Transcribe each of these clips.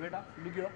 बेटा look here.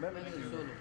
Ma'am solo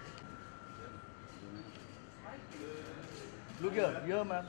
look here ma'am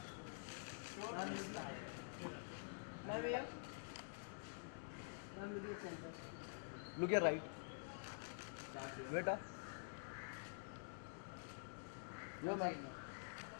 look here right बेटा here ma'am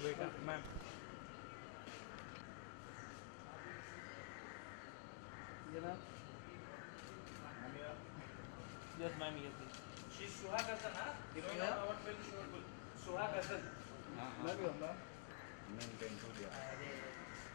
बेटा ma'am yes ma'am yes She's Suha Hassan, huh? Heroine of our film Suha Hassan.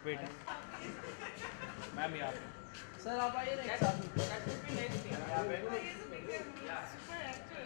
बेटा ma'am यहाँ पे sir आप आइए ना एक साथ में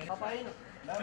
आप आइए ना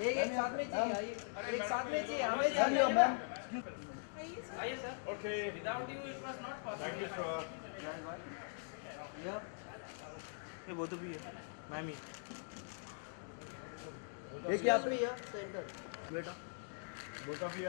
एक एक साथ में चाहिए आइए एक साथ में चाहिए हमें चाहिए मैम आइए sir. Okay. Without you, it was not possible. Thank you sir ये वो तो भी है मैम ही एक यहाँ पे है सेंटर बेटा बोथ ऑफ यू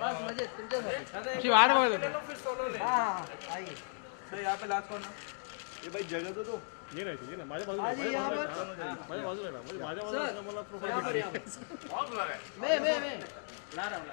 बस मजे तुमसे जी बाहर बोल दो ले लो फिर सोलो ले. हाँ आइए सर यहाँ पे लास्ट कौन है ये भाई जगह तो दो ये नहीं ये ना माझ्या बाजूला आइए यहाँ पर माझ्या बाजूला ना म्हणजे माझ्या सर बाजूला मला यहाँ पर यहाँ पर बहुत बुला रहे. मैं ला रहा हूँ.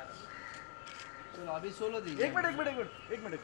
चलो अभी सोलो दीजिए एक मिनट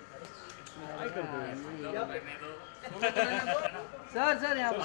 सर सर यहाँ पर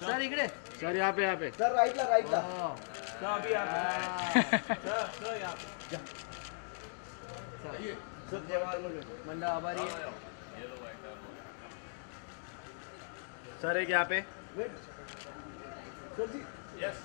सर इकडे सर यहाँ पे सर राइट ला हाँ सर अभी यहाँ पे सर यहाँ पे सर मंडा आभारी है सर एक यहाँ पे सर जी Yes.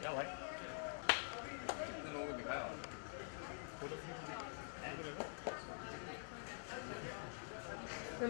क्या भाई गुड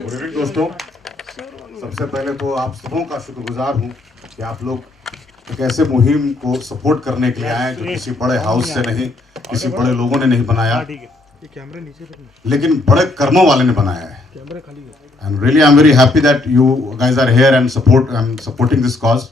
इवनिंग दोस्तों, सबसे पहले तो आप सबों का शुक्रगुजार हूं कि आप लोग एक ऐसे मुहिम को सपोर्ट करने के लिए आए जो किसी बड़े हाउस से नहीं, किसी बड़े लोगों ने नहीं बनाया, ठीक है ये कैमरा नीचे रखना लेकिन बड़े कर्मों वाले ने बनाया है. कैमरा खाली है and really I am very happy that you guys are here and supporting this cause.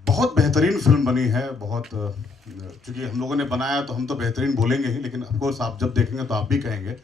बहुत बेहतरीन फिल्म बनी है. बहुत चूंकि हम लोगों ने बनाया तो हम तो बेहतरीन बोलेंगे ही, लेकिन ऑफकोर्स आप जब देखेंगे तो आप भी कहेंगे.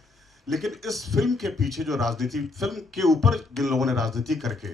लेकिन इस फिल्म के पीछे जो राजनीति, फिल्म के ऊपर जिन लोगों ने राजनीति करके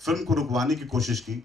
फिल्म को रुकवाने की कोशिश की.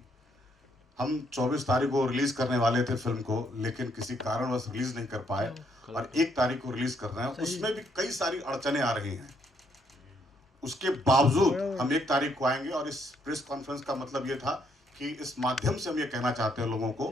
हम 24 तारीख को रिलीज करने वाले थे फिल्म को, लेकिन किसी कारणवश रिलीज नहीं कर पाए और 1 तारीख को रिलीज कर रहे हैं. उसमें भी कई सारी अड़चने आ रही हैं. उसके बावजूद हम 1 तारीख को आएंगे और इस प्रेस कॉन्फ्रेंस का मतलब ये था कि इस माध्यम से हम ये कहना चाहते हैं लोगों को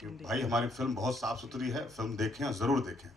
कि भाई हमारी फिल्म बहुत साफ सुथरी है, फिल्म देखें, जरूर देखें.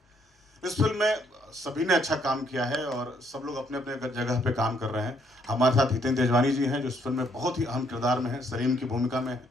इस फिल्म में सभी ने अच्छा काम किया है और सब लोग अपने अपने जगह पे काम कर रहे हैं. हमारे साथ हितेन तेजवानी जी हैं जो इस फिल्म में बहुत ही अहम किरदार में हैं, सलीम की भूमिका में है.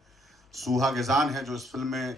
सुहा गेजान है जो इस फिल्म में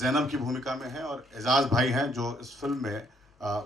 जैनब की भूमिका में है, और एजाज भाई हैं जो इस फिल्म में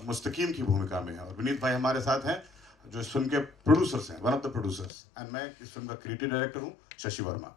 मुस्तकीम की भूमिका में है, और विनीत भाई हमारे साथ हैं जो इस फिल्म के प्रोड्यूसर्स हैं, one of the producers. And मैं इस फिल्म का क्रिएटिव डायरेक्टर हूँ, शशि वर्मा.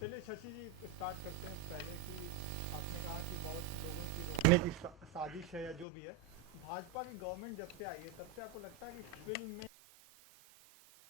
चलिए शशि जी स्टार्ट करते हैं. पहले कि आपने कहा कि बहुत लोगों की रोकने की साजिश है या जो भी है. भाजपा की गवर्नमेंट जब से आई है तब से आपको लगता है कि फिल्म में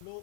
लोग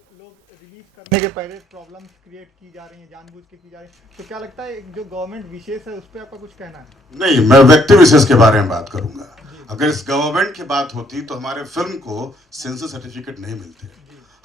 रिलीज करने के पहले प्रॉब्लम्स क्रिएट की जा रही हैं, जानबूझ के की जा रही है, तो क्या लगता है जो गवर्नमेंट विशेष है उस पर आपका कुछ कहना है? नहीं, मैं व्यक्ति विशेष के बारे में बात करूंगा. अगर इस गवर्नमेंट की बात होती तो हमारे फिल्म को सेंसर सर्टिफिकेट नहीं मिलते,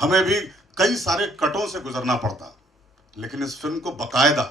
हमें भी कई सारे कटों से गुजरना पड़ता. लेकिन इस फिल्म को बकायदा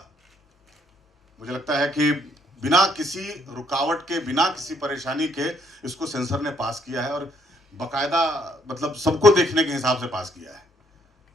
मुझे लगता है कि बिना किसी रुकावट के, बिना किसी परेशानी के इसको सेंसर ने पास किया है, और बकायदा मतलब सबको देखने के हिसाब से पास किया है.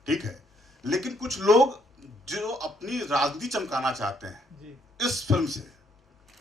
ठीक है, लेकिन कुछ लोग जो अपनी राजनीति चमकाना चाहते हैं इस फिल्म से,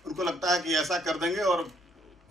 उनको लगता है कि ऐसा कर देंगे और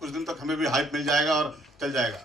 कुछ दिन तक हमें भी हाइप मिल जाएगा और चल जाएगा.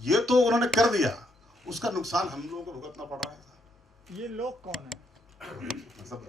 ये तो उन्होंने कर दिया, उसका नुकसान हम लोगों को भुगतना पड़ रहा था. ये लोग कौन है? मतलब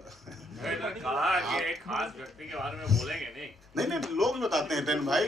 कहा कि एक खास व्यक्ति के बारे में बोलेंगे नहीं, लोग भी बताते हैं तेन भाई,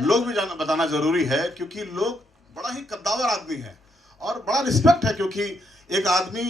लोग भी बताना जरूरी है, क्योंकि लोग बड़ा ही कद्दावर आदमी है और बड़ा रिस्पेक्ट है, क्योंकि एक आदमी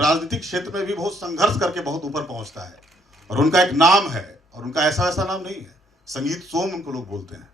राजनीतिक क्षेत्र में भी बहुत संघर्ष करके बहुत ऊपर पहुंचता है और उनका एक नाम है, और उनका ऐसा वैसा नाम नहीं है. संगीत सोम उनको लोग बोलते हैं,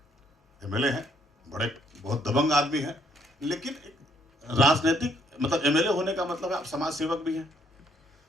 एमएलए हैं, बड़े बहुत दबंग आदमी हैं, लेकिन एक राजनीतिक मतलब एमएलए होने का मतलब है आप समाज सेवक भी हैं,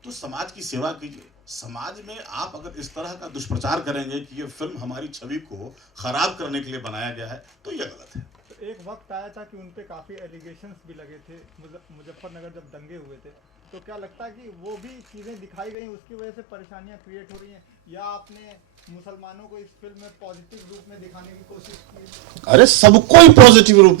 तो समाज की सेवा कीजिए। समाज में आप अगर इस तरह का दुष्प्रचार करेंगे कि ये फिल्म हमारी छवि को खराब करने के लिए बनाया गया है, तो ये गलत है। तो एक वक्त आया था कि उन पे काफ़ी एलिगेशंस भी लगे थे मुजफ्फरनगर जब दंगे हुए थे, तो क्या लगता है कि वो भी चीज़ें दिखाई गई उसकी वजह से परेशानियां क्रिएट हो रही हैं, या आपने मुसलमानों को इस फिल्म में पॉजिटिव रूप में दिखाने की कोशिश की? अरे सबको ही पॉजिटिव रूप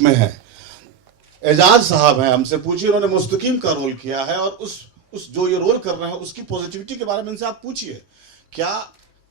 में है। एजाज साहब हैं, हमसे पूछिए, उन्होंने मुस्तकीम का रोल किया है और उस जो ये रोल कर रहे हैं उसकी पॉजिटिविटी के बारे में इनसे आप पूछिए। क्या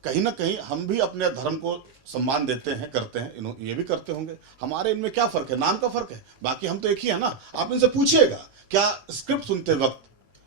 कहीं ना कहीं हम भी अपने धर्म को सम्मान देते हैं, करते हैं, ये भी करते होंगे। हमारे इनमें क्या फर्क है? नाम का फर्क है, बाकी हम तो एक ही है ना। आप इनसे पूछिएगा, क्या स्क्रिप्ट सुनते वक्त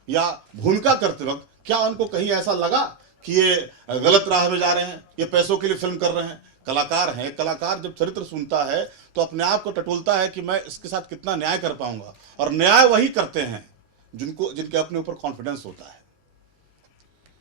या भूमिका करते वक्त क्या उनको कहीं ऐसा लगा कि ये गलत राह में जा रहे हैं, ये पैसों के लिए फिल्म कर रहे हैं? कलाकार हैं, कलाकार जब चरित्र सुनता है तो अपने आप को टटोलता है कि मैं इसके साथ कितना न्याय कर पाऊंगा, और न्याय वही करते हैं जिनके अपने ऊपर कॉन्फिडेंस होता है।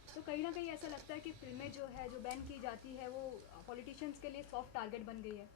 तो कहीं ना कहीं ऐसा लगता है कि फिल्में जो बैन की जाती है वो पॉलिटिशियंस के लिए सॉफ्ट टारगेट बन गई है।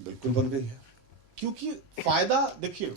बिल्कुल बन गई है, क्योंकि फायदा, देखिए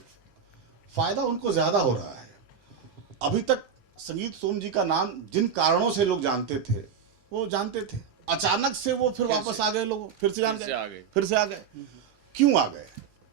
फायदा उनको ज्यादा हो रहा है। अभी तक संगीत सोम जी का नाम जिन कारणों से लोग जानते थे वो जानते थे, अचानक से वो फिर वापस आ गए, लोग फिर से आ गए। क्यों आ गए?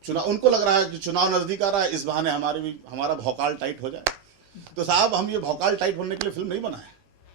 चुनाव, उनको लग रहा है कि चुनाव नजदीक आ रहा है, इस बहाने हमारा भौकाल टाइट हो जाए। तो साहब, हम ये भौकाल टाइट होने के लिए फिल्म नहीं बनाए,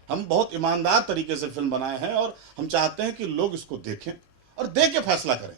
हम बहुत ईमानदार तरीके से फिल्म बनाए हैं और हम चाहते हैं कि लोग इसको देखें और देख के फैसला करें।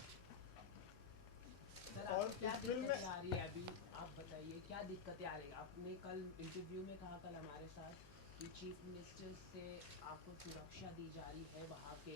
और क्या दिक्कतें आ रही है अभी आप बताइए, क्या दिक्कतें आ रही है? आपने कल इंटरव्यू में कहा, कल हमारे साथ, कि चीफ मिनिस्टर से आपको सुरक्षा दी जा रही है वहाँ पे,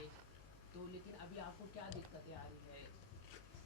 तो लेकिन अभी आपको क्या दिक्कतें आ रही है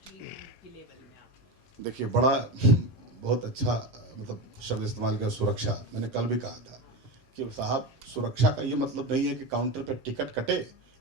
चीफ के लेवल में? आप देखिए, बहुत अच्छा मतलब शब्द इस्तेमाल किया, सुरक्षा। मैंने कल भी कहा था कि साहब, सुरक्षा का ये मतलब नहीं है कि काउंटर पे टिकट कटे,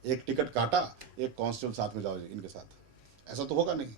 एक टिकट काटा, एक कांस्टेबल साथ में जाओ इनके साथ, ऐसा तो होगा नहीं।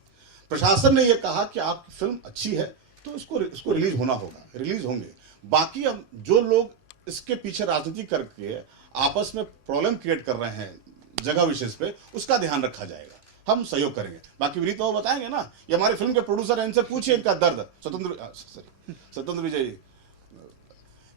प्रशासन ने ये कहा कि आपकी फिल्म अच्छी है तो इसको रिलीज होना होगा, रिलीज होंगे। बाकी अब जो लोग इसके पीछे राजनीति करके आपस में प्रॉब्लम क्रिएट कर रहे हैं जगह विशेष पे, उसका ध्यान रखा जाएगा, हम सहयोग करेंगे। बाकी विनीत बाबू बताएंगे ना, ये हमारे फिल्म के प्रोड्यूसर हैं, इनसे पूछिए इनका दर्द। स्वतंत्र विजय जी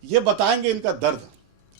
ये बताएंगे इनका दर्द,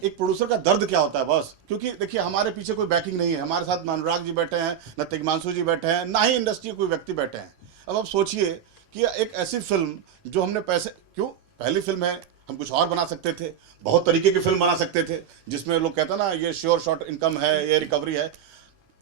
एक प्रोड्यूसर का दर्द क्या होता है बस। क्योंकि देखिए, हमारे पीछे कोई बैकिंग नहीं है, हमारे साथ अनुराग जी बैठे हैं, न तिग्मांशु जी बैठे हैं, ना ही इंडस्ट्री के कोई व्यक्ति बैठे हैं। अब आप सोचिए कि एक ऐसी फिल्म जो हमने पैसे, क्यों, पहली फिल्म है, हम कुछ और बना सकते थे, बहुत तरीके की फिल्म बना सकते थे जिसमें लोग कहते हैं ना ये श्योर शॉर्ट इनकम है, ये रिकवरी है।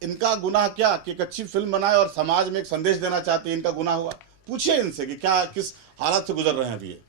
इनका गुनाह क्या कि एक अच्छी फिल्म बनाए और समाज में एक संदेश देना चाहते हैं, इनका गुनाह हुआ? पूछिए इनसे कि क्या किस हालात से गुजर रहे हैं अभी ये।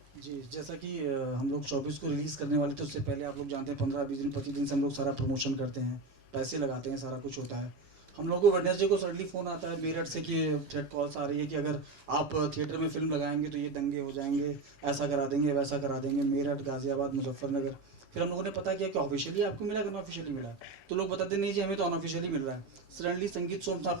जी, जैसा कि हम लोग 24 को रिलीज़ करने वाले थे, उससे पहले आप लोग जानते हैं 15-20 दिन 25 दिन से हम लोग सारा प्रमोशन करते हैं, पैसे लगाते हैं, सारा कुछ होता है। हम लोग को वेडनेसडे को सडनली फ़ोन आता है मेरठ से कि थ्रेट कॉल्स आ रही है कि अगर आप थिएटर में फिल्म लगाएंगे तो ये दंगे हो जाएंगे, ऐसा करा देंगे, वैसा करा देंगे। मेरठ, गाजियाबाद, मुजफ्फरनगर। फिर हम लोगों ने पता किया कि ऑफिशियली आपको मिला कि अनऑफिशियली मिला, तो लोग बताते नहीं जी हमें तो अनऑफिशियली मिल रहा है। सडनली संगीत सोम साहब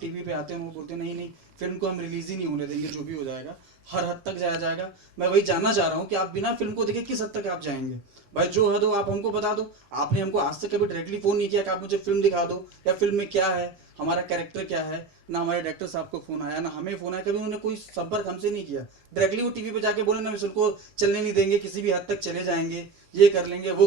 टीवी पे आते हैं, वो बोलते नहीं फिल्म को हम रिलीज़ ही नहीं होने देंगे, जो भी हो जाएगा हर हद तक जाया जाएगा। मैं वही जानना चाह रहा हूँ कि आप बिना फिल्म को देखे किस हद तक आप जाएंगे? भाई जो हद हो आप हमको बता दो। आपने हमको आज तक कभी डायरेक्टली फ़ोन नहीं किया कि आप मुझे फिल्म दिखा दो या फिल्म में क्या है, हमारा कैरेक्टर क्या है। ना हमारे डायरेक्टर साहब को फ़ोन आया, ना हमें फ़ोन आया, कभी उन्होंने कोई संपर्क हमसे नहीं किया। डायरेक्टली वो टीवी पे जाके बोले ना इसको चलने नहीं देंगे, किसी भी हद तक चले जाएंगे, ये कर लेंगे, वो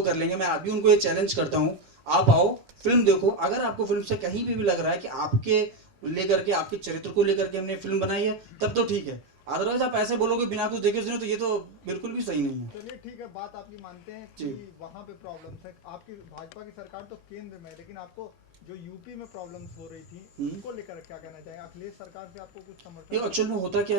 कर लेंगे। मैं अभी उनको ये चैलेंज करता हूँ, आप आओ, फिल्म देखो। अगर आपको फिल्म से कहीं भी लग रहा है कि आपके लेकर के, आपके चरित्र को लेकर के हमने फिल्म बनाई है, तब तो ठीक है। अदरवाइज आप ऐसे बोलोगे बिना कुछ देखे सुने, तो ये तो बिल्कुल भी सही नहीं है। चलिए ठीक है, बात आपकी मानते हैं कि वहाँ पे प्रॉब्लम्स है। आपकी भाजपा की सरकार तो केंद्र में है, लेकिन आपको जो यूपी में प्रॉब्लम्स हो रही थी उनको लेकर क्या कहना चाहेंगे? अखिलेश सरकार से आपको कुछ समर्थन? एक्चुअल में होता क्या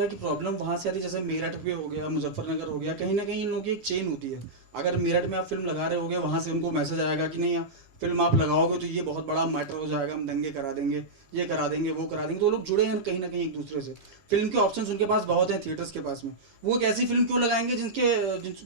है कि प्रॉब्लम वहाँ से आती है, जैसे मेरठ पे हो गया, मुजफ्फरनगर हो गया, कहीं ना कहीं इन लोगों की एक चेन होती है। अगर मेरठ में आप फिल्म लगा रहे होगे, वहाँ से उनको मैसेज आएगा कि नहीं फिल्म आप लगाओगे तो ये बहुत बड़ा मैटर हो जाएगा, हम दंगे करा देंगे, ये करा देंगे, वो करा देंगे। तो लोग जुड़े हैं कहीं ना कहीं एक दूसरे से। फिल्म के ऑप्शंस उनके पास बहुत हैं थिएटर्स के पास में। वो एक ऐसी फिल्म क्यों लगाएंगे जिनके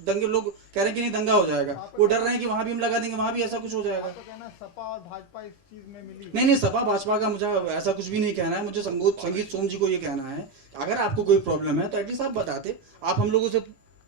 दंगे लोग कह रहे हैं कि नहीं दंगा हो जाएगा, वो डर रहे हैं कि वहाँ भी हम लगा देंगे, वहाँ भी ऐसा कुछ हो जाएगा। आपका कहना सपा और भाजपा इस चीज में मिली? नहीं, सपा भाजपा का मुझे ऐसा कुछ भी नहीं कहना है। मुझे संगीत सोम जी को ये कहना है, अगर आपको कोई प्रॉब्लम है तो एटलीस्ट आप बताते, आप हम लोगों से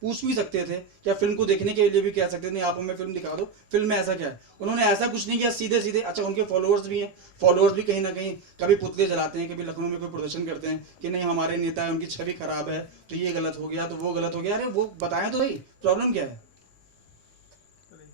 पूछ भी सकते थे, क्या फिल्म को देखने के लिए भी कह सकते थे नहीं आप हमें फिल्म दिखा दो, फिल्म में ऐसा क्या है। उन्होंने ऐसा कुछ नहीं किया, सीधे सीधे। अच्छा उनके फॉलोअर्स भी हैं, फॉलोअर्स भी कहीं ना कहीं कभी पुतले जलाते हैं, कभी लखनऊ में कोई प्रदर्शन करते हैं कि नहीं हमारे नेता है उनकी छवि खराब है तो ये गलत हो गया तो वो गलत हो गया। अरे वो बताएं तो सही, प्रॉब्लम क्या है।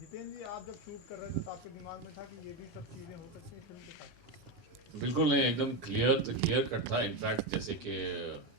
हितेन जी, आप जब शूट कर रहे थे तो आपके दिमाग में था कि ये भी सब चीजें हो सकती हैं फिल्म के साथ? बिल्कुल नहीं, एकदम क्लियर कट था। इनफैक्ट जैसे कि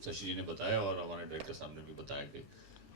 शशि जी ने बताया और हमारे डायरेक्टर साहब ने भी बताया कि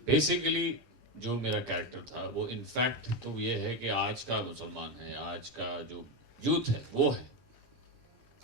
बेसिकली जो मेरा कैरेक्टर था वो इनफैक्ट तो ये है कि आज का मुसलमान है, आज का जो यूथ है वो है,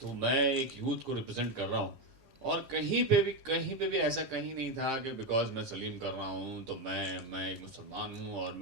तो मैं एक यूथ को रिप्रेजेंट कर रहा हूँ। और कहीं पे भी ऐसा कहीं नहीं था कि बिकॉज मैं सलीम कर रहा हूँ तो मैं एक मुसलमान हूँ और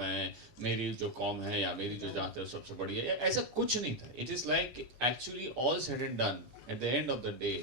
मेरी जो कौम है या मेरी जो जात है सबसे बड़ी है, ऐसा कुछ नहीं था। It is like actually all said and done at the end of the day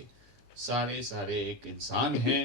सारे एक इंसान हैं,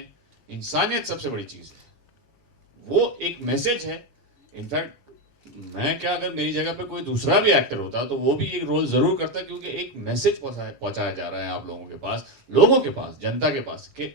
इंसानियत सबसे बड़ी चीज़ है, वो एक मैसेज है। इनफैक्ट मैं क्या, अगर मेरी जगह पे कोई दूसरा भी एक्टर होता तो वो भी एक रोल जरूर करता, क्योंकि एक मैसेज पहुंचाया जा रहा है आप लोगों के पास, जनता के पास, कि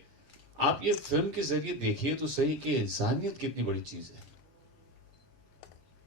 आप ये फिल्म के जरिए देखिए तो सही कि इंसानियत कितनी बड़ी चीज है,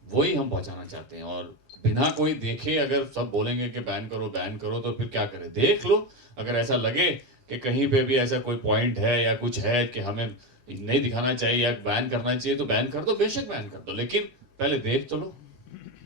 वही हम पहुंचाना चाहते हैं। और बिना कोई देखे अगर सब बोलेंगे कि बैन करो तो फिर क्या करें, देख लो। अगर ऐसा लगे कि कहीं पे भी ऐसा कोई पॉइंट है या कुछ है कि हमें नहीं दिखाना चाहिए या बैन करना चाहिए तो बैन कर दो, बेशक बैन कर दो, लेकिन पहले देख तो लो।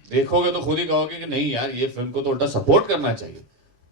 देखोगे तो खुद ही कहोगे कि नहीं यार ये फिल्म को तो उल्टा सपोर्ट करना चाहिए।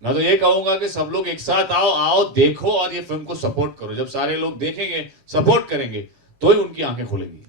मैं तो ये कहूंगा कि सब लोग एक साथ आओ देखो और ये फिल्म को सपोर्ट करो। जब सारे लोग देखेंगे, सपोर्ट करेंगे, तो ही उनकी आंखें खुलेंगी।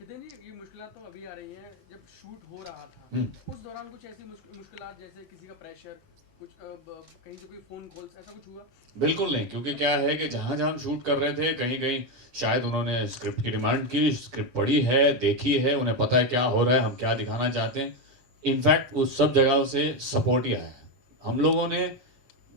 हितेन जी, ये मुश्किलात तो अभी आ रही हैं, जब शूट हो रहा था उस दौरान कुछ ऐसी मुश्किलात जैसे किसी का प्रेशर, कुछ कहीं से कोई फोन कॉल, ऐसा कुछ हुआ? बिल्कुल नहीं, क्योंकि क्या है कि जहां जहां हम शूट कर रहे थे कहीं शायद उन्होंने स्क्रिप्ट की डिमांड की, स्क्रिप्ट पढ़ी है, देखी है, उन्हें पता है क्या हो रहा है, हम क्या दिखाना चाहते हैं। इनफैक्ट उस सब जगह से सपोर्ट ही आया है। हम लोगों ने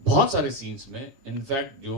बहुत सारे सीन्स में इनफैक्ट जो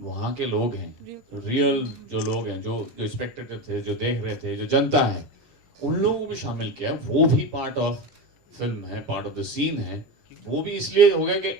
वहाँ के लोग हैं, रियल जो लोग हैं, जो स्पेक्टेटर थे, जो देख रहे थे, जो जनता है, उन लोगों को भी शामिल किया। वो भी पार्ट ऑफ फिल्म है, पार्ट ऑफ द सीन है। वो भी इसलिए हो गया कि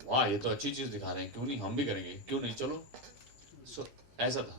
वाह ये तो अच्छी चीज दिखा रहे हैं, क्यों नहीं हम भी करेंगे, क्यों नहीं, चलो। ऐसा था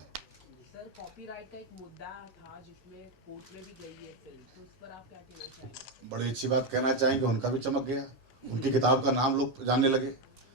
सर। कॉपीराइट का एक मुद्दा था जिसमें कोर्ट में भी गई है फिल्म, तो उस पर आप क्या कहना चाहेंगे? बड़ी अच्छी बात कहना चाहेंगे, उनका भी चमक गया, उनकी किताब का नाम लोग जानने लगे।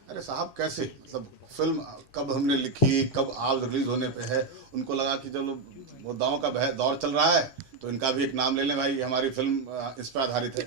अरे साहब कैसे, मतलब फिल्म कब हमने लिखी, कब आज रिलीज होने पे है, उनको लगा कि चलो मुद्दाओं का दौर चल रहा है तो इनका भी एक नाम ले लें भाई, हमारी फिल्म इस पर आधारित है।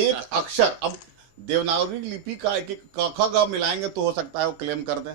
एक अक्षर, अब देवनागरी लिपि का एक क ख ग मिलाएंगे तो हो सकता है वो क्लेम कर दें,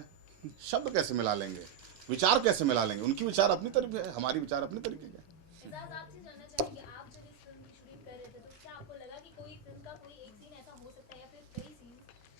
शब्द कैसे मिला लेंगे, विचार कैसे मिला लेंगे, उनकी विचार अपनी तरीके है, हमारी विचार अपनी तरीके के। एजाज, आपसे जानना चाहेंगे, आप जब इस फिल्म की शूटिंग कर रहे थे तो क्या आपको लगा कि कोई फिल्म का कोई एक सीन ऐसा हो सकता है या फिर कई सीन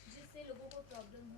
जिससे लोगों को प्रॉब्लम हो?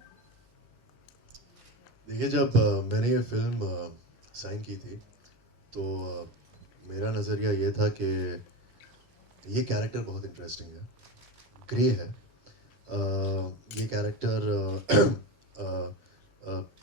देखिए, जब मैंने ये फिल्म साइन की थी तो मेरा नज़रिया ये था कि ये कैरेक्टर बहुत इंटरेस्टिंग है, ग्रे है। ये कैरेक्टर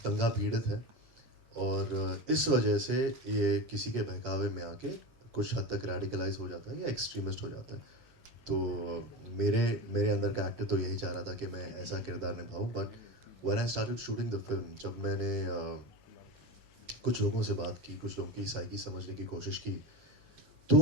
दंगा पीड़ित है और इस वजह से ये किसी के बहकावे में आके कुछ हद तक रेडिकलाइज हो जाता है या एक्सट्रीमिस्ट हो जाता है। तो मेरे अंदर का एक्टर तो यही चाह रहा था कि मैं ऐसा किरदार निभाऊं। But when I started shooting the film, जब मैंने कुछ लोगों से बात की, कुछ लोगों की साइकी समझने की कोशिश की, तो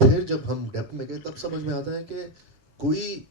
फिर जब हम डेप्थ में गए तब समझ में आता है कि कोई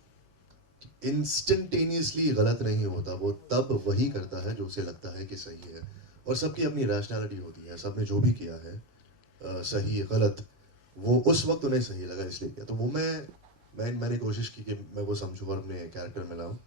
इंस्टेंटेनियसली गलत नहीं होता, वो तब वही करता है जो उसे लगता है कि सही है। और सबकी अपनी रैशनैलिटी होती है, सब ने जो भी किया है सही गलत, वो उस वक्त उन्हें सही लगा इसलिए किया। तो वो मैंने कोशिश की कि मैं वो समझूँ और अपने कैरेक्टर में लाऊँ।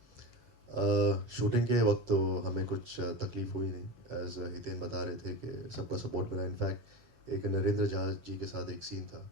शूटिंग के वक्त तो हमें कुछ तकलीफ हुई नहीं, एज हितेन बता रहे थे कि सबका सपोर्ट मिला। इनफैक्ट एक नरेंद्र झा जी के साथ एक सीन था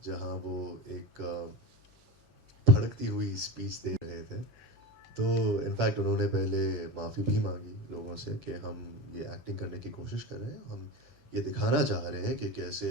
जहाँ वो एक भड़कती हुई स्पीच दे रहे थे, तो इनफैक्ट उन्होंने पहले माफ़ी भी मांगी लोगों से कि हम ये एक्टिंग करने की कोशिश कर रहे हैं, हम ये दिखाना चाह रहे हैं कि कैसे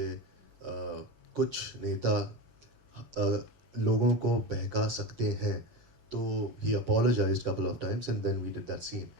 कुछ नेता लोगों को बहका सकते हैं। तो he apologized couple of times and then we did that scene.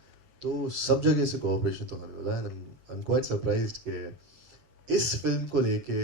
तो सब जगह से कोऑपरेशन तो हमें मिला and I am quite surprised कि इस फिल्म को लेके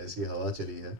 ऐसी हवा चली है।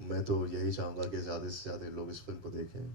मैं तो यही चाहूँगा कि ज़्यादा से ज़्यादा लोग इस फिल्म को देखें।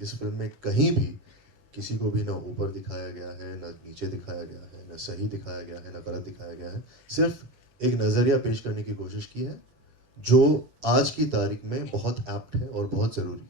इस फिल्म में कहीं भी किसी को भी ना ऊपर दिखाया गया है, ना नीचे दिखाया गया है, ना सही दिखाया गया है, ना गलत दिखाया गया है। सिर्फ एक नज़रिया पेश करने की कोशिश की है जो आज की तारीख में बहुत एप्ट है और बहुत ज़रूरी है।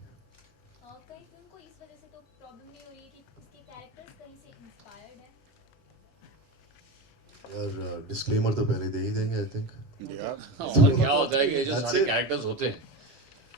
कई फिल्म को इस वजह से तो प्रॉब्लम नहीं हो रही है कि उसके कैरेक्टर्स कहीं से इंस्पायर्ड हैं? यार डिस्क्लेमर तो पहले दे ही देंगे आई थिंक। और क्या होता है कि ये जो That's सारे it. कैरेक्टर्स होते हैं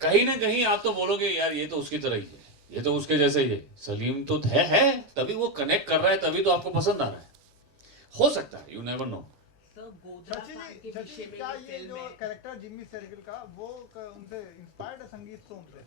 कहीं ना कहीं आप तो बोलोगे यार ये तो उसकी तरह ही है, ये तो उसके जैसा ही है, सलीम तो है तभी वो कनेक्ट कर रहा है, तभी तो आपको पसंद आ रहा है। हो सकता है, you never know. Sir Godhra कांड के विषय में क्या ये ये फिल्म जो है कैरेक्टर जिम्मी शेरगिल का वो उनसे इंस्पायर्ड है संगीत सोम से?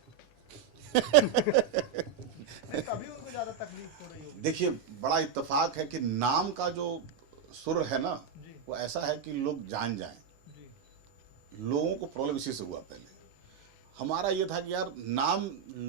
तभी उनको ज्यादा तकलीफ हो रही होगी। देखिए बड़ा इत्तेफाक है कि नाम का जो सुर है ना जी वो ऐसा है कि लोग जान जाएं। जी लोगों को प्रॉब्लम इसी से हुआ पहले। हमारा ये था कि यार नाम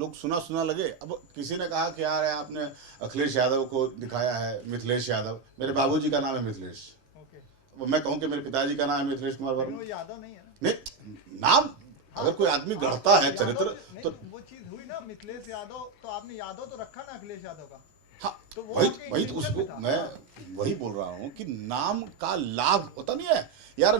लोग सुना सुना लगे। अब किसी ने कहा कि यार आपने अखिलेश यादव को दिखाया है, मिथिलेश यादव, मेरे बाबूजी का नाम है मिथिलेश, ओके, अब मैं कहूँ कि मेरे पिताजी का नाम है मिथिलेश कुमार लेकिन वर्मा, वो यादव नहीं है ना। नहीं नाम अगर कोई आदमी गढ़ता है यादव चरित्र नहीं, तो वो चीज हुई ना मिथिलेश यादव, तो आपने यादव तो रखा ना अखिलेश यादव का। हाँ तो वो वही आपके वही तो intention उसको में था। मैं वही बोल रहा हूँ कि नाम का लाभ होता नहीं है यार,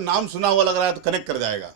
नाम सुना हुआ लग रहा है तो कनेक्ट कर जाएगा।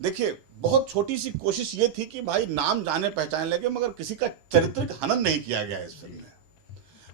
देखिए बहुत छोटी सी कोशिश ये थी कि भाई नाम जाने पहचान लगे मगर किसी का चारित्रिक हनन नहीं किया गया इस फिल्म में।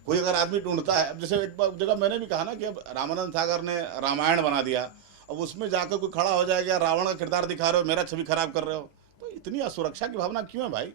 कोई अगर आदमी ढूंढता है, अब जैसे एक बार जगह मैंने भी कहा ना कि अब रामानंद सागर ने रामायण बना दिया, अब उसमें जाकर कोई खड़ा हो जाएगा रावण का किरदार दिखा रहे हो, मेरा छवि खराब कर रहे हो, तो इतनी असुरक्षा की भावना क्यों है भाई?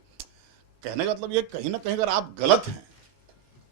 कहने का मतलब ये कहीं ना कहीं अगर आप गलत हैं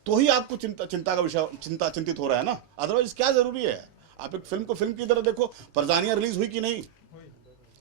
तो ही आपको चिंता का विषय चिंतित हो रहा है ना, अदरवाइज क्या जरूरी है? आप एक फिल्म को फिल्म की तरह देखो। परजानिया रिलीज हुई कि नहीं,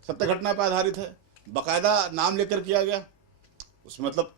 सत्य घटना पर आधारित है, बाकायदा नाम लेकर किया गया उसमें, मतलब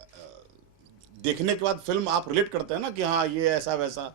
देखने के बाद फिल्म आप रिलेट करते हैं ना कि हाँ ये ऐसा वैसा।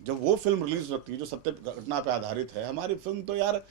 जब वो फिल्म रिलीज होती है जो सत्य घटना पर आधारित है, हमारी फिल्म तो यार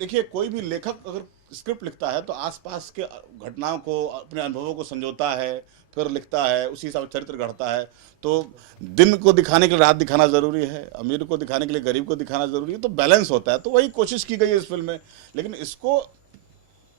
देखिए कोई भी लेखक अगर स्क्रिप्ट लिखता है तो आसपास के घटनाओं को, अपने अनुभवों को संजोता है, फिर लिखता है, उसी हिसाब से चरित्र गढ़ता है। तो दिन को दिखाने के लिए रात दिखाना ज़रूरी है, अमीर को दिखाने के लिए गरीब को दिखाना ज़रूरी है, तो बैलेंस होता है। तो वही कोशिश की गई है इस फिल्म में। लेकिन इसको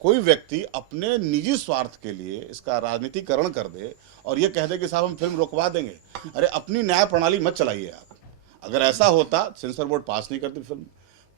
कोई व्यक्ति अपने निजी स्वार्थ के लिए इसका राजनीतिकरण कर दे और ये कह दे कि साहब हम फिल्म रोकवा देंगे, अरे अपनी न्याय प्रणाली मत चलाइए आप। अगर ऐसा होता सेंसर बोर्ड पास नहीं करती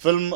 फिल्म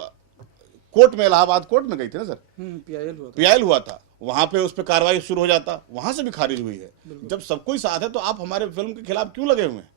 कोर्ट में, इलाहाबाद कोर्ट में गई थी ना सर, पीआईएल हुआ था, वहां पे उस पर कार्रवाई शुरू हो जाता, वहां से भी खारिज हुई है। जब सब कोई साथ है तो आप हमारे फिल्म के खिलाफ क्यों लगे हुए हैं?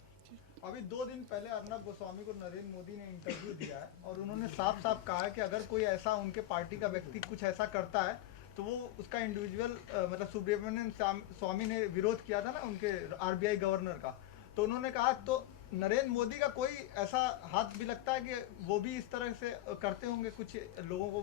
अभी 2 दिन पहले अर्नब गोस्वामी को नरेंद्र मोदी ने इंटरव्यू दिया है और उन्होंने साफ साफ कहा है कि अगर कोई ऐसा उनके पार्टी का व्यक्ति कुछ ऐसा करता है तो वो उसका इंडिविजुअल, मतलब सुब्रमण्यम स्वामी ने विरोध किया था ना उनके आरबीआई गवर्नर का, तो उन्होंने कहा तो नरेंद्र मोदी का कोई ऐसा हाथ भी लगता है कि वो भी इस तरह से करते होंगे, कुछ लोगों को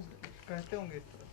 कहते होंगे इस तरह।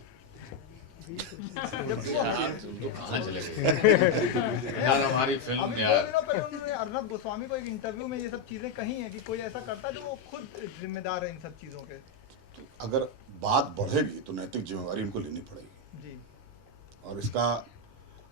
जबकि वो यार तुम तो कहाँ चले गए यार, हमारी फिल्म अभी 2 यार। दिनों पहले उन्होंने अर्नब गोस्वामी को एक इंटरव्यू में ये सब चीजें कही हैं कि कोई ऐसा करता है जो वो खुद जिम्मेदार है इन सब चीजों के। अगर बात बढ़ेगी तो नैतिक जिम्मेवारी उनको लेनी पड़ेगी जी, और इसका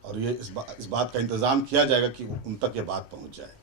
और ये इस बात का इंतजाम किया जाएगा कि उन तक ये बात पहुंच जाए।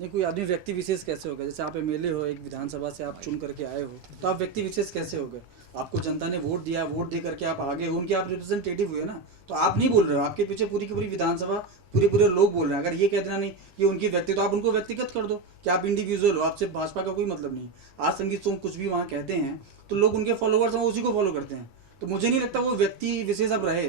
ये कोई आदमी व्यक्ति विशेष कैसे होगा? जैसे आप एमएलए हो, एक विधानसभा से आप चुन करके आए हो, तो आप व्यक्ति विशेष कैसे हो गए? आपको जनता ने वोट दिया, वोट दे करके आप आगे हो, उनके आप रिप्रेजेंटेटिव हुए ना। तो आप नहीं बोल रहे हो, आपके पीछे पूरी की पूरी विधानसभा, पूरे लोग बोल रहे हैं। अगर ये कह देना नहीं ये उनकी व्यक्ति, तो आप उनको व्यक्तिगत कर दो कि आप इंडिविजुअल हो, आपसे भाजपा का कोई मतलब नहीं। आज संगीत सोम कुछ भी वहाँ कहते हैं तो लोग उनके फॉलोअर्स हैं, उसी को फॉलो करते हैं। तो मुझे नहीं लगता वो व्यक्ति विशेष अब रहे,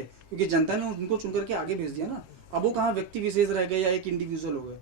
क्योंकि जनता ने उनको चुन करके आगे भेज दिया ना। अब वो कहाँ व्यक्ति विशेष रह गए या एक इंडिविजुअल हो गए?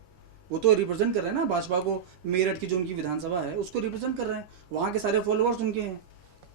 वो तो रिप्रेजेंट कर रहे हैं ना भाजपा को, मेरठ की जो उनकी विधानसभा है उसको रिप्रेजेंट कर रहे हैं, वहाँ के सारे फॉलोअर्स उनके हैं,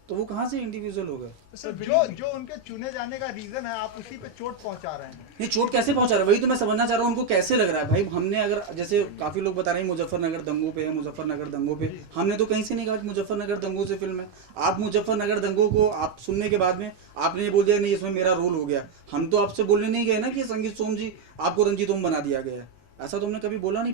तो वो कहाँ से इंडिविजुअल हो गए? तो जो उनके चुने जाने का रीजन है आप उसी पे चोट पहुंचा रहे हैं। नहीं, चोट कैसे पहुंचा रहे हैं वही तो मैं समझना चाह रहा हूँ। उनको कैसे लग रहा है भाई? हमने अगर जैसे काफी लोग बता रहे हैं मुजफ्फरनगर दंगों पे है, मुजफ्फरनगर दंगों पे, हमने तो कहीं से नहीं कहा कि मुजफ्फरनगर दंगों से फिल्म है। आप मुजफ्फरनगर दंगों को आप सुनने के बाद में आपने ये बोल दिया नहीं इसमें मेरा रोल हो गया। हम तो आपसे बोलने नहीं गए ना कि संगीत सोम जी आपको रंजीत ओम बना दिया गया है, ऐसा तो हमने कभी बोला नहीं।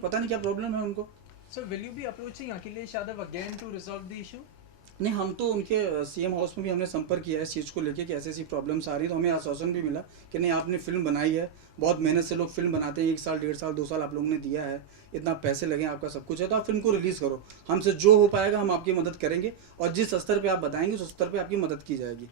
पता नहीं क्या प्रॉब्लम है उनको। So will you be approaching Akhilesh Yadav again to resolve the issue? नहीं, हम तो उनके सीएम हाउस में भी हमने संपर्क किया है इस चीज़ को लेके कि ऐसी ऐसी प्रॉब्लम्स आ रही, तो हमें आश्वासन भी मिला कि नहीं आपने फिल्म बनाई है, बहुत मेहनत से लोग फिल्म बनाते हैं, 1 साल 1.5 साल 2 साल आप लोगों ने दिया है, इतना पैसे लगे, आपका सब कुछ है, तो आप फिल्म को रिलीज़ करो, हमसे जो हो पाएगा हम आपकी मदद करेंगे और जिस स्तर पर आप बताएंगे उस स्तर पर आपकी मदद की जाएगी।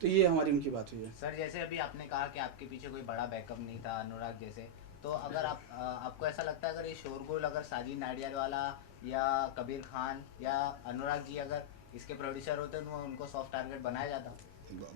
तो ये हमारी उनकी बात हुई है। सर जैसे अभी आपने कहा कि आपके पीछे कोई बड़ा बैकअप नहीं था अनुराग जैसे, तो अगर आपको ऐसा लगता है अगर ये शोरगुल अगर साजिद नाडियाडवाला या कबीर खान या अनुराग जी अगर इसके प्रोड्यूसर होते हैं उनको सॉफ्ट टारगेट बनाया जाता।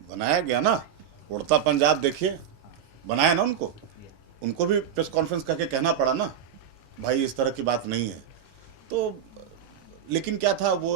बनाया गया ना, उड़ता पंजाब देखिए, बनाया ना उनको भी प्रेस कॉन्फ्रेंस करके कहना पड़ा ना भाई इस तरह की बात नहीं है। तो लेकिन क्या था, वो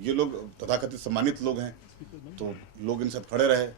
ये लोग तथाकथित सम्मानित लोग हैं तो लोग इनसे खड़े रहे।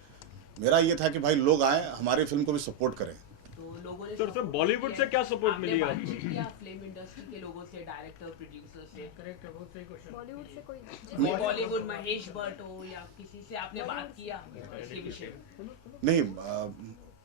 मेरा ये था कि भाई लोग आए हमारी फिल्म को भी सपोर्ट करें। तो लोगों ने सर बॉलीवुड से क्या सपोर्ट मिली है? फिल्म इंडस्ट्री के लोगों से, डायरेक्टर, प्रोड्यूसर से। करेक्ट है, बहुत सही क्वेश्चन। बॉलीवुड से कोई कोई बॉलीवुड महेश भट्ट हो या किसी से आपने बात किया इसके विषय में? नहीं,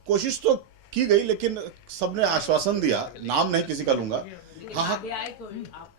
कोशिश तो की गई लेकिन सबने आश्वासन दिया, नाम नहीं किसी का लूंगा। हाँ हाँ,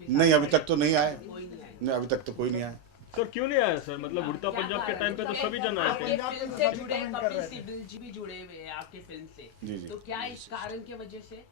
नहीं अभी तक तो नहीं आए, नहीं अभी तक तो कोई नहीं आया। सर क्यों नहीं आया सर? मतलब उड़ता पंजाब के टाइम पे तो सभी जन आए थे। फिल्म से जुड़े कपिल सिब्बल जी भी जुड़े हुए हैं आपके फिल्म से, जी, जी। तो क्या इस कारण की वजह से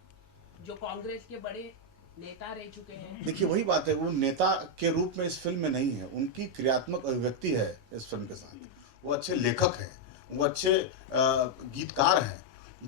जो कांग्रेस के बड़े नेता रह चुके हैं? देखिए वही बात है, वो नेता के रूप में इस फिल्म में नहीं है, उनकी क्रियात्मक अभिव्यक्ति है इस फिल्म के साथ। वो अच्छे लेखक हैं, वो अच्छे गीतकार हैं,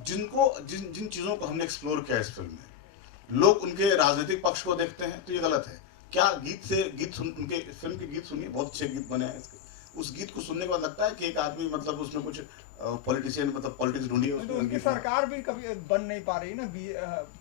जिन चीज़ों को हमने एक्सप्लोर किया इस फिल्म में। लोग उनके राजनीतिक पक्ष को देखते हैं तो ये गलत है। क्या उनके फिल्म के गीत सुनिए, बहुत अच्छे गीत बने हैं। उस गीत को सुनने के बाद लगता है कि एक आदमी मतलब उसमें कुछ पॉलिटिशियन मतलब पॉलिटिक्स ढूंढी है। तो उनकी सरकार भी कभी बन नहीं पा रही ना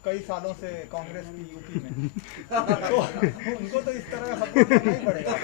कई सालों से कांग्रेस की यूपी में। तो उनको तो इस तरह का सपोर्ट करना ही पड़ेगा।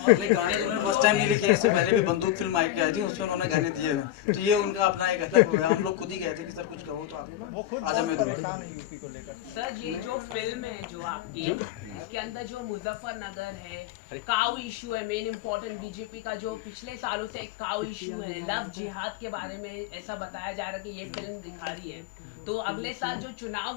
और गाने उन्होंने फर्स्ट टाइम नहीं लिखे, इससे पहले भी बंदूक फिल्म आई थी उसमें उन्होंने गाने दिए हैं, तो ये उनका अपना एक अलग हो गया। हम लोग खुद ही कहते कि सर कुछ कहो तो आप वो खुद आजा मैं परेशान है यूपी को लेकर। सर ये जो फिल्म है जो आपकी, इसके अंदर जो मुजफ्फरनगर है, काउ इशू है मेन इम्पोर्टेंट, बीजेपी का जो पिछले सालों से एक काउ इशू है, लव जिहाद के बारे में ऐसा बताया जा रहा है कि ये फिल्म दिखा रही है। तो अगले साल जो चुनाव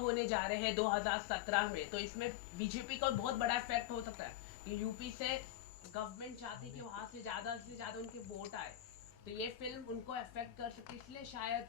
होने जा रहे हैं 2017 में, तो इसमें बीजेपी का बहुत बड़ा इफेक्ट हो सकता है कि यूपी से गवर्नमेंट चाहती कि वहाँ से ज़्यादा उनके वोट आए, तो ये फिल्म उनको अफेक्ट कर सकती है। इसलिए शायद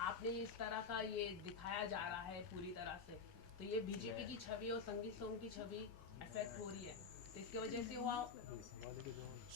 आपने इस तरह का ये दिखाया जा रहा है पूरी तरह से, तो ये बीजेपी की छवि और संगीत सॉन्ग की छवि अफेक्ट हो रही है, तो इसकी वजह से हुआ।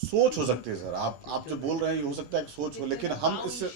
सोच हो सकती है सर, आप जो बोल रहे हैं ये हो सकता है कि सोच हो, लेकिन हम इससे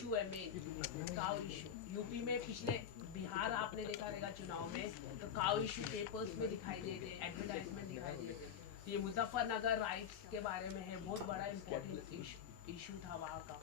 काउ इशू यूपी में पिछले बिहार आपने देखा रहेगा चुनाव में, तो काउ इशू पेपर्स में दिखाई दे थे, एडवर्टाइजमेंट दिखाई दे थे। ये मुजफ्फरनगर राइट्स के बारे में है, बहुत बड़ा इम्पोर्टेंट इशू था वहाँ का।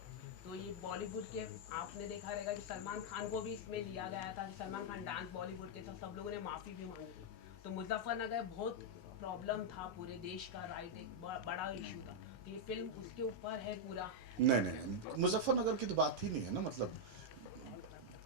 तो ये बॉलीवुड के आपने देखा रहेगा कि सलमान खान को भी इसमें लिया गया था, कि सलमान खान डांस बॉलीवुड के साथ, सब लोगों ने माफ़ी भी मांगी थी। तो मुजफ्फरनगर बहुत प्रॉब्लम था पूरे देश का, राइट एक बड़ा इशू था, तो ये फिल्म उसके ऊपर है पूरा। नहीं, मुजफ्फरनगर की तो बात ही नहीं है ना। मतलब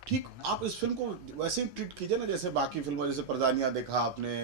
ठीक, आप इस फिल्म को वैसे ही ट्रीट कीजिए ना जैसे बाकी फिल्मों, जैसे प्रधानिया देखा आपने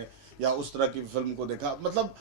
या उस तरह की फिल्म को देखा। मतलब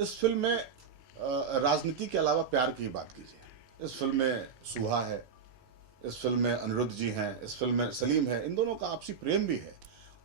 इस फिल्म में राजनीति के अलावा प्यार की बात कीजिए। इस फिल्म में सुहा है, इस फिल्म में अनिरुद्ध जी हैं, इस फिल्म में सलीम है, इन दोनों का आपसी प्रेम भी है,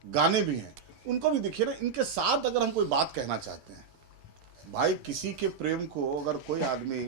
गाने भी हैं, उनको भी देखिए ना। इनके साथ अगर हम कोई बात कहना चाहते हैं, भाई किसी के प्रेम को अगर कोई आदमी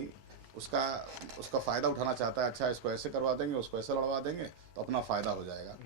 उसका फ़ायदा उठाना चाहता है, अच्छा इसको ऐसे करवा देंगे, उसको ऐसे लड़वा देंगे, तो अपना फ़ायदा हो जाएगा।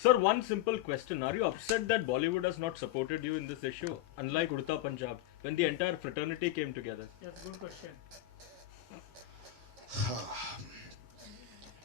Sir, one simple question. Are you upset that Bollywood has not supported you in this issue, unlike Udta Punjab, when the entire fraternity came together? Yes, good question.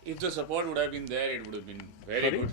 If the support would have been there, it would have been very good.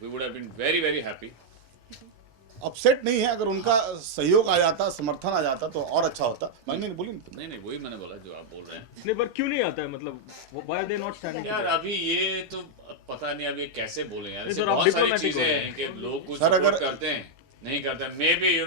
We would have been very, very happy. Upset नहीं है, अगर उनका सहयोग आ जाता, समर्थन आ जाता तो और अच्छा होता। मैंने बोली नहीं, वही मैंने बोला जो आप बोल रहे हैं। नहीं, पर क्यों नहीं आता है? मतलब why are they not standing? यार अभी ये तो पता नहीं अभी कैसे बोले यार। सर, बहुत सारी चीजें हैं कि लोग कुछ सपोर्ट करते हैं, नहीं करते। Maybe you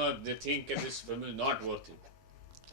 know they think that this film is not worth it.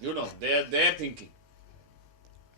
You know they are thinking.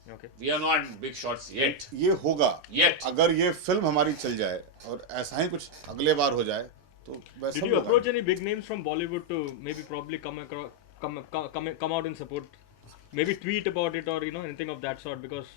Okay. We are not big shots yet. ये होगा Yet. अगर ये फिल्म हमारी चल जाए और ऐसा ही कुछ अगले बार हो जाए तो वैसा। Did you approach any big names from Bollywood to maybe probably come out in support, maybe tweet about it or anything of that sort, because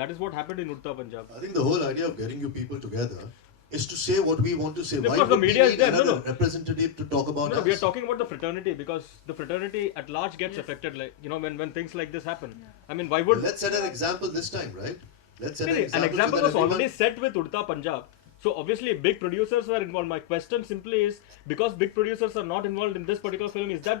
that is what happened in Udta Punjab. I think the whole idea of getting you people together is to say what we want to say. Of Why course, the would we media is need there. another No. representative to talk about No, us? we are talking about the fraternity, because the fraternity at large gets affected, like when things like this happen. I mean, why would Let's set an example this time, right? Let's set an example. an example so that was already everyone... set with Udta Punjab. So obviously big producers were involved. My question simply is, because big producers are not involved in this particular film, is that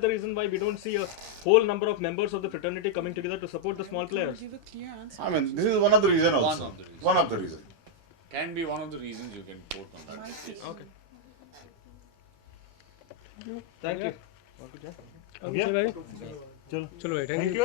the reason why we don't see a whole number of members of the fraternity coming together to support the small players? Give a clear answer. I mean, this is one of the reasons also. One of the reasons. Can be one of the reasons you can quote on that. Yes. Okay. Thank you. Okay, bye. चलो thank you.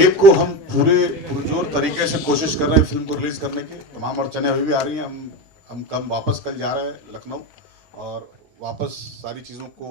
एक को हम पूरे पुरजोर तरीके से कोशिश कर रहे हैं फिल्म को रिलीज करने की। तमाम अड़चने अभी भी आ रही हैं। हम वापस कल जा रहे हैं लखनऊ और वापस सारी चीज़ों को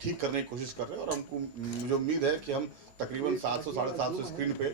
ठीक करने की कोशिश कर रहे हैं और हमको मुझे उम्मीद है कि हम तकरीबन 700 साढ़े 700 स्क्रीन पे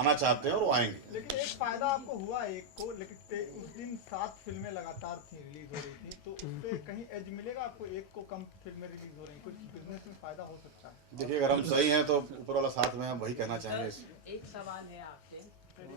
आना चाहते हैं और वो आएंगे। लेकिन एक फायदा आपको हुआ एक को, लेकिन उस दिन 7 फिल्में लगातार थी रिलीज हो रही थी, तो उससे कहीं एज मिलेगा आपको? एक को कम फिल्में रिलीज हो रही हैं, कुछ बिजनेस में फायदा हो सकता है? देखिए अगर हम सही हैं तो ऊपर वाला साथ में, हम वही कहना चाहेंगे। एक सवाल है आपसे,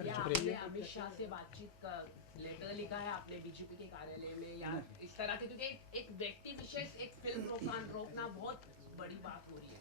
या आपने अमित शाह से बातचीत का लेटर लिखा है आपने बीजेपी के कार्यालय में या इस तरह के? क्योंकि एक व्यक्ति विशेष एक फिल्म रोकना बहुत बड़ी बात हो रही है।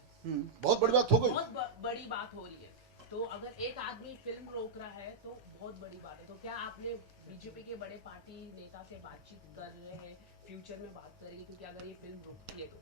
बहुत बड़ी बात हो गई, बहुत बड़ी बात हो रही है। तो अगर एक आदमी फिल्म रोक रहा है तो बहुत बड़ी बात है। तो क्या आपने बीजेपी के बड़े पार्टी नेता से बातचीत कर रहे हैं, फ्यूचर में बात करेंगे? क्योंकि अगर ये फिल्म रुकती है तो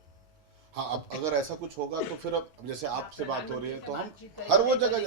हाँ, अब अगर ऐसा कुछ होगा तो फिर अब जैसे आपसे बात हो रही है तो हम हर वो जगह,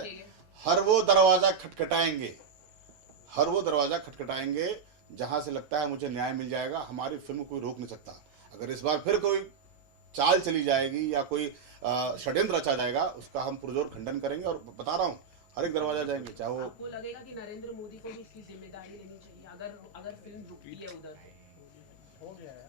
हर वो दरवाजा खटखटाएंगे जहां से लगता है मुझे न्याय मिल जाएगा। हमारी फिल्म को कोई रोक नहीं सकता। अगर इस बार फिर कोई चाल चली जाएगी या कोई षड्यंत्र रचा जाएगा, उसका हम पुरजोर खंडन करेंगे और बता रहा हूँ हर एक दरवाजा जाएंगे। चाहे वो आपको लगेगा कि नरेंद्र मोदी को भी इसकी जिम्मेदारी लेनी चाहिए अगर फिल्म रुकती है उधर?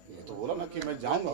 ये तो बोला ना कि मैं जाऊंगा।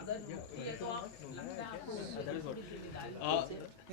अगर रुकती है तो आप लगता है आपको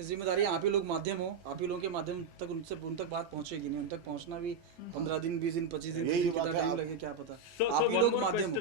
जिम्मेदारी आप ही लोग माध्यम हो, आप ही लोगों के माध्यम तक उन तक बात पहुंचेगी नहीं। उन तक पहुंचना भी 15 दिन 20 दिन 25 दिन कितना टाइम लगे क्या पता। आप ही लोग माध्यम हो।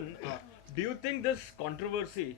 Do you think this controversy,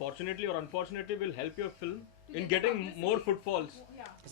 fortunately or unfortunately, will help your film in getting more footfalls?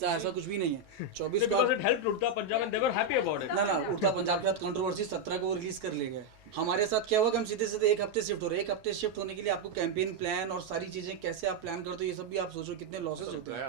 ऐसा कुछ भी नहीं है। 24 because it helped उड़ता Punjab and they were happy about it. ना उड़ता पंजाब के साथ कंट्रोवर्सी 17 को रिलीज कर ले गए। हमारे साथ क्या हुआ कि हम सीधे एक हफ्ते शिफ्ट हो रहे हैं। एक हफ्ते शिफ्ट होने के लिए आपको कैंपेन प्लान और सारी चीजें कैसे आप प्लान करते हो, ये सब भी आप सोचो कितने लॉसेस होते हैं।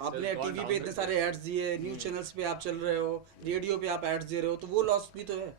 आपने टीवी पे इतने सारे एड्स दिए, न्यूज चैनल्स पे आप चल रहे हो, रेडियो पे आप एड्स दे रहे हो, तो वो लॉस भी तो है।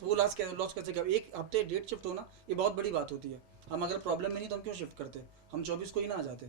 तो वो लॉस कैसे कर? एक हफ्ते डेट शिफ्ट होना ये बहुत बड़ी बात होती है। हम अगर प्रॉब्लम में नहीं तो हम क्यों शिफ्ट करते? हम 24 को ही ना आ जाते।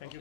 Thank you.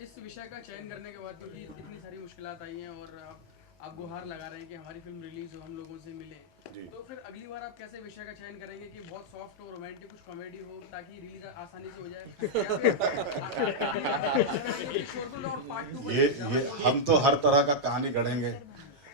इस विषय का चयन करने के बाद क्योंकि इतनी सारी मुश्किलात आई हैं और आप गुहार लगा रहे हैं कि हमारी फिल्म रिलीज हो, हम लोगों से मिले, तो फिर अगली बार आप कैसे विषय का चयन करेंगे कि बहुत सॉफ्ट हो, रोमांटिक, कुछ कॉमेडी हो, ताकि रिलीज आसानी से हो जाए? ये हम तो हर तरह का कहानी गढ़ेंगे।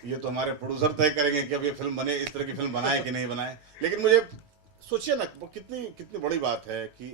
ये तो हमारे प्रोड्यूसर तय करेंगे कि अब ये फिल्म बने, इस तरह की फिल्म बनाए कि नहीं बनाए। लेकिन मुझे सोचिए ना, वो कितनी बड़ी बात है कि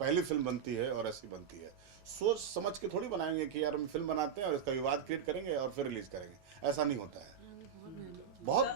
पहली फिल्म बनती है और ऐसी बनती है। सोच समझ के थोड़ी बनाएंगे कि यार हम फिल्म बनाते हैं और इसका विवाद क्रिएट करेंगे और फिर रिलीज करेंगे। ऐसा नहीं होता है। बहुत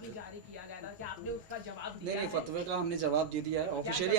भी जारी किया गया था कि आपने उसका जवाब दिया? नहीं, फतवे का हमने जवाब दे दिया है। ऑफिशियली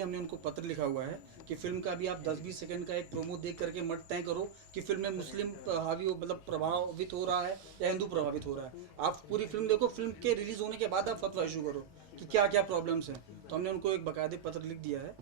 हमने उनको पत्र लिखा हुआ है कि फिल्म का भी आप 10-20 सेकंड का एक प्रोमो देख करके मत तय करो कि फिल्म में मुस्लिम हावी मतलब प्रभावित हो रहा है या हिंदू प्रभावित हो रहा है। आप पूरी फिल्म देखो, फिल्म के रिलीज होने के बाद आप फतवा इशू करो कि क्या क्या प्रॉब्लम्स हैं। तो हमने उनको एक बाकायदे पत्र लिख दिया है।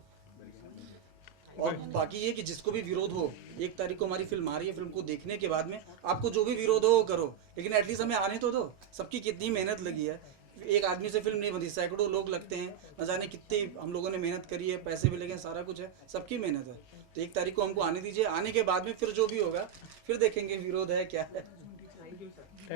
और बाकी ये कि जिसको भी विरोध हो, 1 तारीख को हमारी फिल्म आ रही है, फिल्म को देखने के बाद में आपको जो भी विरोध हो वो करो, लेकिन एटलीस्ट हमें आने तो दो। सबकी कितनी मेहनत लगी है, एक आदमी से फिल्म नहीं बनती, सैकड़ों लोग लगते हैं, न जाने कितने हम लोगों ने मेहनत करी है, पैसे भी लगे, सारा कुछ है, सबकी मेहनत है। तो 1 तारीख को हमको आने दीजिए, आने के बाद में फिर जो भी होगा फिर देखेंगे विरोध है क्या है।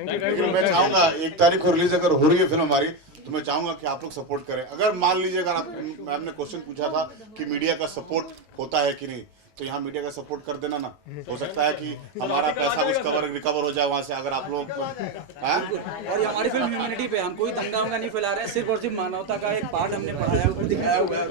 मैं चाहूंगा 1 तारीख को रिलीज अगर हो रही है फिल्म हमारी, तो मैं चाहूंगा कि आप लोग सपोर्ट करें। अगर मान लीजिए, अगर आपने क्वेश्चन पूछा था कि मीडिया का सपोर्ट होता है कि नहीं, तो यहाँ मीडिया का सपोर्ट कर देना ना। हो सकता है कि हमारा पैसा कुछ रिकवर हो जाए वहाँ से, अगर आप लोग। और हमारी फिल्म ह्यूमैनिटी पे, हम कोई दंगा वंगा नहीं फैला रहे हैं, सिर्फ और सिर्फ मानवता का एक पार्ट हमने पढ़ाया हुआ दिखाया हुआ है।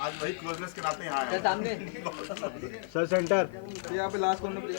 आज वही क्लोजनेस के नाते यहाँ आए। सर सेंटर यहाँ पे लास्ट कॉर्नर प्लीज।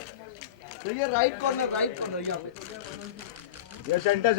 तो ये राइट कॉर्नर यहाँ पे। ये सेंटर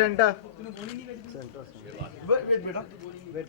वेट बेटा, वेट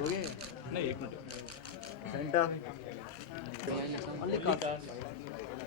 हो गया नहीं, 1 minute centre.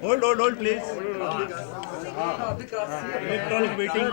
Hold please. Electronic meeting.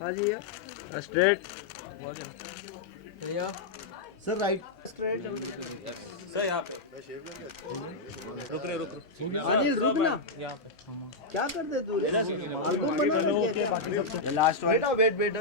हाँ जी straight sir, right straight sir, यहाँ पे रुक अनिल, रुक ना, यहाँ पे क्या कर दे तू? लास्ट वन, वेट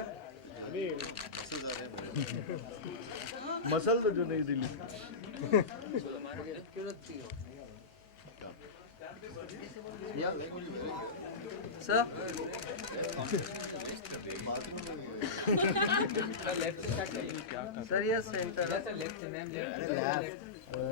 मसल तो जो नहीं दिली। Sir. Sir, yes, center.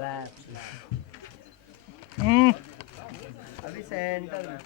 Left. अभी सेंटर में।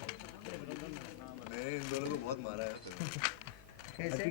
मैंने इन दोनों को बहुत मारा है। कैसे?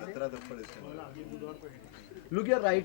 सत्रह थप्पड़ इसके मारे। Look here, right.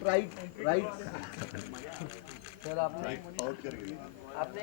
सर आपने आउट कर गई। आपने?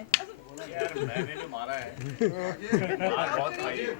यार मैंने जो मारा है बहुत खाई है।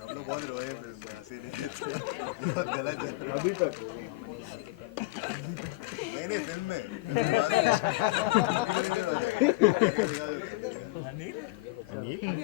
हम लोग बहुत रोए हैं फिल्म में, हंसी नहीं बहुत गलत है अभी तक नहीं फिल्म में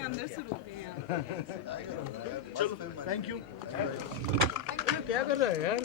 अंदर से रोते हैं चलो थैंक यू क्या कर रहा है यार?